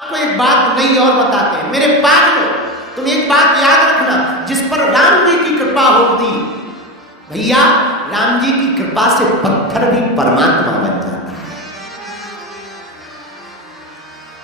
आपको एक बात नई और बताते हैं मेरे पागलों, तुम एक बात याद रखना, जिस पर राम जी की कृपा होती भैया, राम जी की कृपा से पत्थर भी परमात्मा बन जाता है।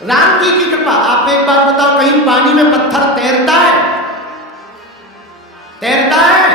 राम जी की कृपा। आप एक बात बताओ, कहीं पानी में पत्थर तैरता है? तैरता है?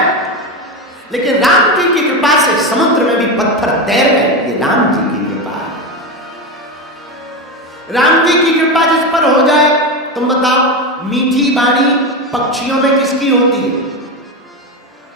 लेकिन राम जी की कृपा से समुद्र में भी पत्थर तैर गए। ये राम जी की कृपा है। राम जी की कृपा जिस पर हो जाए, तुम बताओ, मीठी वाणी पक्षियों में किसकी होती है?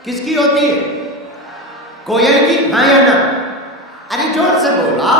किसकी होती है? कोयल की? हाँ या ना? अरे जोर से बोला।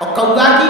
और कौआ की?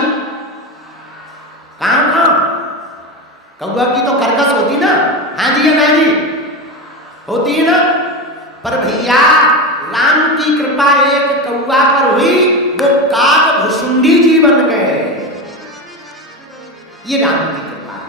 कहां कहां? कौआ की तो कर्कश होती ना। हाँ जी या ना जी? होती है ना। पर भैया राम की कृपा एक कौआ पर हुई, वो काग भुसुंडी जी बन गए। ये राम की कृपा है।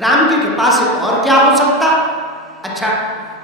राम की कृपा से और क्या हो सकता? अच्छा,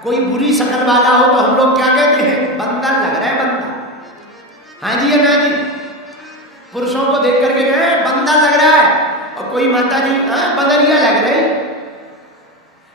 कोई बुरी शक्ल वाला हो तो हम लोग क्या कहते हैं? बंदर लग रहा है, बंदर। हाँ जी या ना जी? पुरुषों को देख करके गए बंदर लग रहा है, और कोई माता जी बदरिया लग रहे।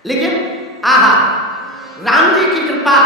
लेकिन आहा, राम जी की कृपा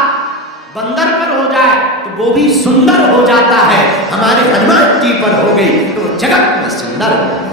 बंदर पर हो जाए तो वो भी सुंदर हो जाता है। हमारे हनुमान जी पर हो गई तो जगत में सुंदर हो गए।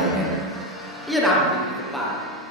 ये राम जी की कृपा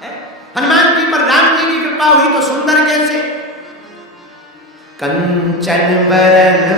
है। हनुमान जी पर राम जी की कृपा हुई तो सुंदर कैसे? कंचन बरन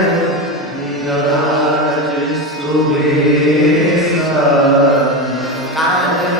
विराज सुबेसा, कानन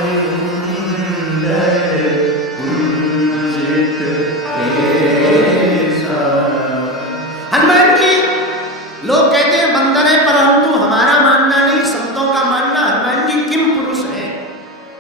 कुंडल कुंजित केसा। हनुमान जी, लोग कहते हैं बंदर है, परंतु हमारा मानना नहीं, संतों का मानना, हनुमान जी किम पुरुष है।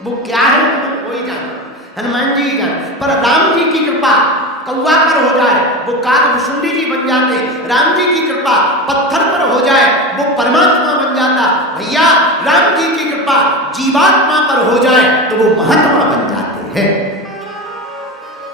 वो क्या है कोई जाने, हनुमान जी जाने। पर राम जी की कृपा कौवा पर हो जाए वो काग भुसुंडी जी बन जाते। राम जी की कृपा पत्थर पर हो जाए वो परमात्मा बन जाता। भैया राम जी की कृपा जीवात्मा पर हो जाए तो वो महात्मा बन जाते हैं।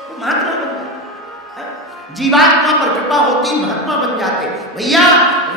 वो महात्मा बन जाते। जीवात्मा पर कृपा होती, महात्मा बन जाते। भैया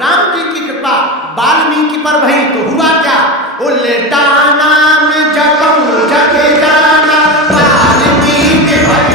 राम जी की कृपा वाल्मीकि पर भई तो हुआ क्या? वो लेटा नाम जपऊ जगे जाना, वाल्मीकि भई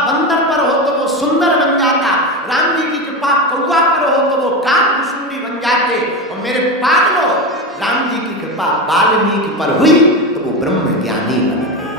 बंदर पर हो तो वो सुंदर बन जाता। राम जी की कृपा कौवा पर हो तो वो काग भुसुंडी बन जाते। और मेरे पागलों, राम जी की कृपा वाल्मीकि पर हुई तो वो ब्रह्म ज्ञानी बन गए।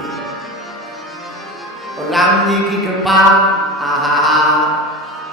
और राम जी की कृपा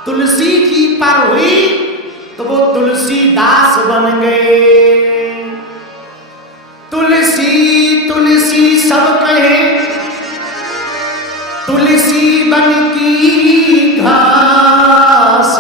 तुलसी जी पर हुई तो वो तुलसीदास बन गए। तुलसी तुलसी सब कहे, तुलसी बन की घास,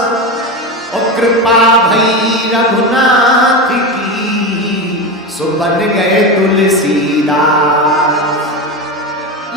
और कृपा भई रघुनाथ की, सो बन गए तुलसीदास।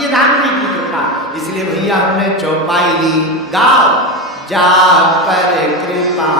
ये राम जी की कृपा। इसलिए भैया हमने चौपाई ली, गाओ जा पर कृपा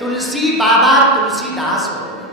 तुलसी बाबा तुलसीदास हो गए,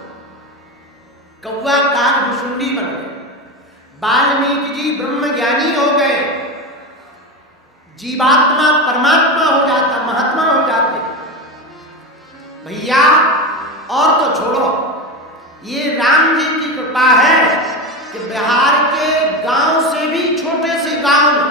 कौवा काग भुसुंडी बन गए, वाल्मीकि जी ब्रह्म ज्ञानी हो गए, जीवात्मा परमात्मा हो जाता, महात्मा हो जाते। भैया और तो छोड़ो, ये राम जी की कृपा है कि बिहार के गांव से भी छोटे से गांव में,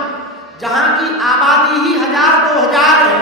जहां की आबादी ही 1000-2000 है,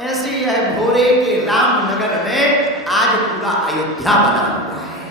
ऐसे यह भोरे के रामनगर में आज पूरा अयोध्या बना हुआ है।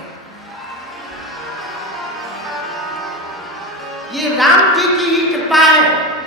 ये राम जी की ही कृपा है।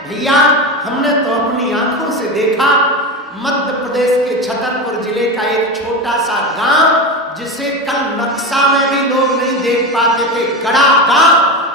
भैया हमने तो अपनी आंखों से देखा, मध्य प्रदेश के छतरपुर जिले का एक छोटा सा गांव जिसे कल नक्शा में भी लोग नहीं देख पाते थे, गड़ा गांव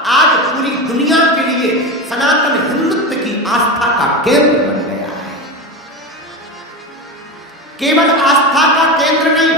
आज पूरी दुनिया के लिए सनातन हिंदुत्व की आस्था का केंद्र बन गया है। केवल आस्था का केंद्र नहीं,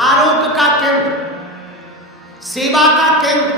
आरोग्य का केंद्र, सेवा का केंद्र।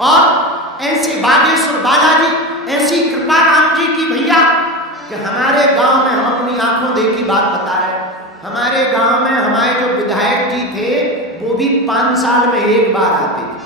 और ऐसे बागेश्वर बालाजी, ऐसी कृपा राम जी की भैया कि हमारे गांव में, हम अपनी आंखों देखी बात बता रहे हैं, हमारे गांव में हमारे जो विधायक जी थे वो भी 5 साल में एक बार आते थे,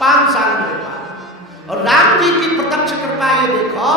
5 साल में एक बार। और राम जी की प्रत्यक्ष कृपा ये देखो,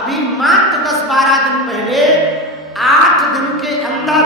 अभी मात्र 10-12 दिन पहले 8 दिन के अंदर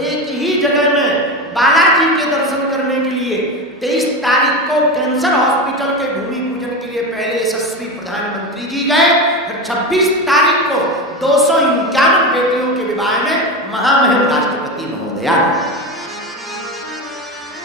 एक ही जगह में बालाजी के दर्शन करने के लिए 23 तारीख को कैंसर हॉस्पिटल के भूमि पूजन के लिए पहले यशस्वी प्रधानमंत्री जी गए, फिर 26 तारीख को 251 बेटियों के विवाह में महामहिम राष्ट्रपति महोदया।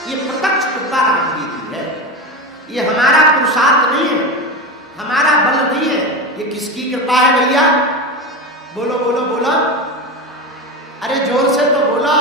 ये प्रत्यक्ष कृपा राम जी की है। ये हमारा पुरुषार्थ नहीं है, हमारा बल नहीं है, ये किसकी कृपा है भैया? बोलो बोलो बोलो, अरे जोर से तो बोलो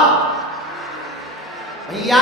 भैया।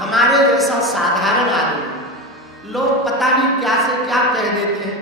हमारे जैसा साधारण आदमी, लोग पता नहीं क्या से क्या कह देते हैं,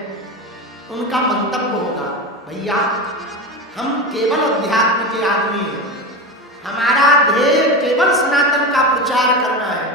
उनका मंतव्य होगा भैया हम केवल अध्यात्म के आदमी हैं, हमारा ध्येय केवल सनातन का प्रचार करना है,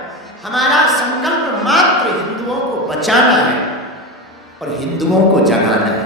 हमारा संकल्प मात्र हिंदुओं को बचाना है और हिंदुओं को जगाना है।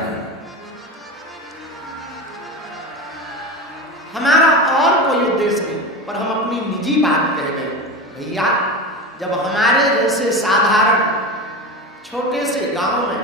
हमारा और कोई उद्देश्य नहीं, पर हम अपनी निजी बात कह गए भैया। जब हमारे जैसे साधारण छोटे से गांव में,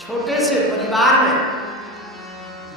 छोटे से परिवार में,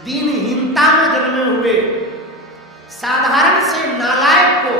दीनहीनता में जन्मे हुए साधारण से नालायक को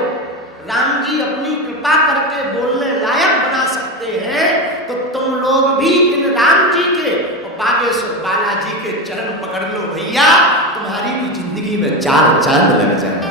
राम जी अपनी कृपा करके बोलने लायक बना सकते हैं, तो तुम लोग भी इन राम जी के और बागेश्वर बालाजी के चरण पकड़ लो भैया, तुम्हारी भी जिंदगी में 4 चांद लग जाएंगे।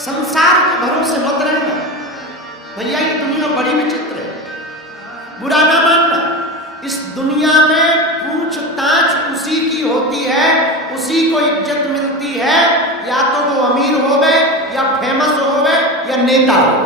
संसार के भरोसे मत रहना भैया, ये दुनिया बड़ी विचित्र है, बुरा ना मानना। इस दुनिया में पूछताछ उसी की होती है, उसी को इज्जत मिलती है, या तो वो अमीर होवे या फेमस होवे या नेता हो।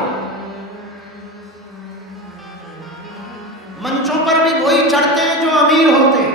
मंचों पर भी वही चढ़ते हैं जो अमीर होते हैं,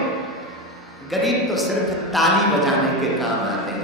गरीब तो सिर्फ ताली बजाने के काम आते हैं।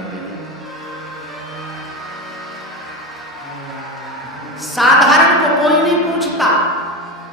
साधारण को कोई नहीं पूछता,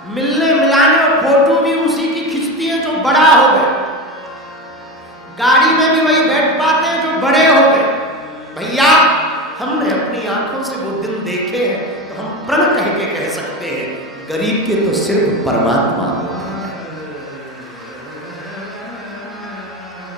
मिलने मिलाने और फोटो भी उसी की खिंचती है जो बड़ा हो गए, गाड़ी में भी वही बैठ पाते हैं जो बड़े हो गए। भैया हमने अपनी आंखों से वो दिन देखे हैं, तो हम प्रण कह के कह सकते हैं गरीब के तो सिर्फ परमात्मा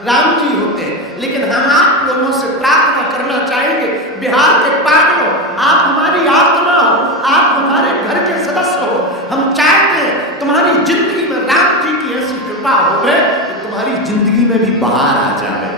राम जी होते हैं। लेकिन हम आप लोगों से प्रार्थना करना चाहेंगे, बिहार के पागलों, आप हमारी आत्मा हो, आप हमारे घर के सदस्य हो, हम चाहते हैं तुम्हारी जिंदगी में राम जी की ऐसी कृपा हो गए कि तुम्हारी जिंदगी में भी बाहर आ जाए।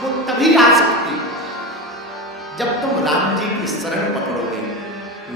वो तभी आ सकती जब तुम राम जी की शरण पकड़ोगे।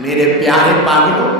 मेरे प्यारे पागलों,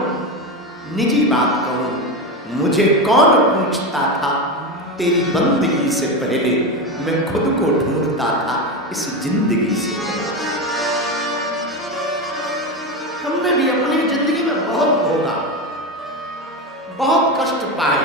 निजी बात कहूं, मुझे कौन पूछता था तेरी बंदगी से पहले, मैं खुद को ढूंढता था इस जिंदगी से। हमने भी अपनी जिंदगी में बहुत भोगा, बहुत कष्ट पाए।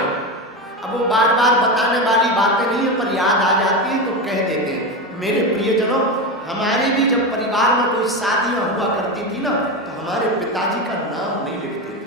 अब वो बार बार बताने वाली बातें नहीं है, पर याद आ जाती है तो कह देते हैं। मेरे प्रियजनों, हमारे भी जब परिवार में कोई शादियां हुआ करती थी ना, तो हमारे पिताजी का नाम नहीं लिखते थे,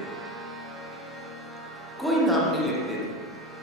कोई नाम नहीं लिखते थे।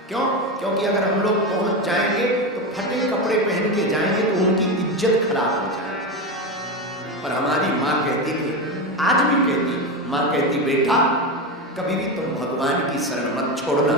क्यों? क्योंकि अगर हम लोग पहुंच जाएंगे तो फटे कपड़े पहन के जाएंगे तो उनकी इज्जत खराब हो जाएगी। पर हमारी माँ कहती थी, आज भी कहती, माँ कहती बेटा कभी भी तुम भगवान की शरण मत छोड़ना,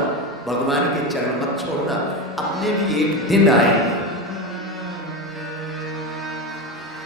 भगवान के चरण मत छोड़ना, अपने भी एक दिन आएंगे।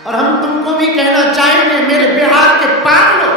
और हम तुमको भी कहना चाहेंगे मेरे बिहार के पागलों,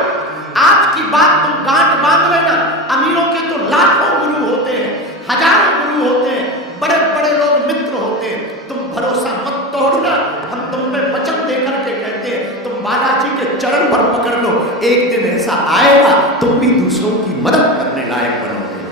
आज की बात तुम गांठ बांध लेना। अमीरों के तो लाखों गुरु होते हैं, हजारों गुरु होते हैं, बड़े बड़े लोग मित्र होते हैं, तुम भरोसा मत तोड़ना। हम तुम पे वचन देकर के कहते हैं, तुम बालाजी के चरण पर पकड़ लो, एक दिन ऐसा आएगा तुम भी दूसरों की मदद करने लायक बनोगे।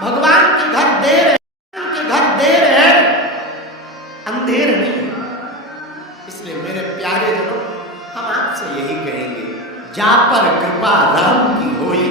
भगवान के घर देर इसलिए मेरे प्यारे जनों, हम आपसे यही कहेंगे, जा पर कृपा राम की होई,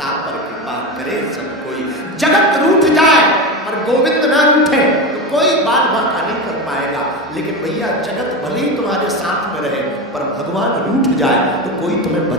ता पर कृपा करे सब कोई। जगत रूठ जाए पर गोविंद ना रूठे तो कोई बात बाका नहीं कर पाएगा। लेकिन भैया जगत भले ही तुम्हारे साथ में रहे पर भगवान रूठ जाए तो कोई तुम्हें